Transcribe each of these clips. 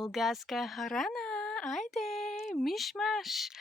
Bulgarska harana, ajde, miš-maš.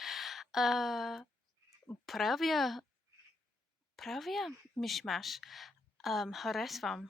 Pravia miš-maš. Harasvam.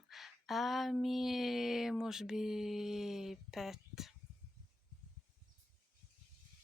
Може би 5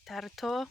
тарто.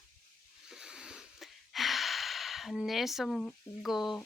Не съм го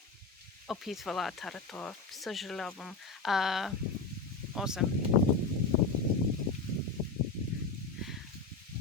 опитвала тарто, съжалявам. 8.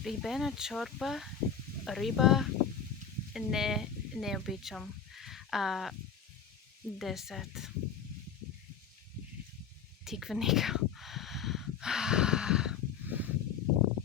Рибена чорба, риба не обичам. 10. Тиквеника.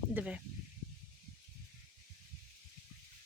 2.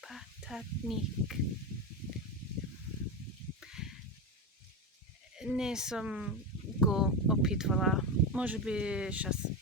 Пататник. Не съм го опитвала. Може би 6.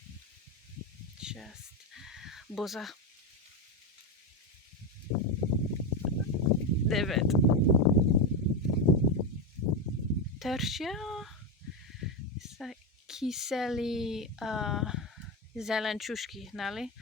Боза. 9. Тършия са кисели зеленчушки, нали?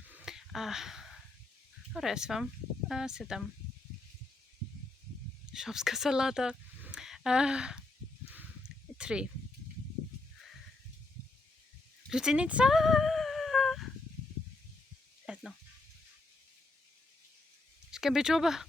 Харесвам. 7. Шопска салата. 3. Лютеница. 1. Шкембичоба.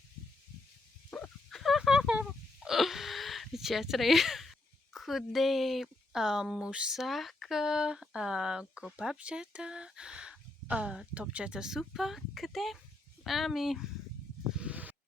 4. Къде мусака, копапчета, топчета супа, къде?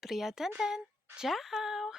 Приятен ден! Чао!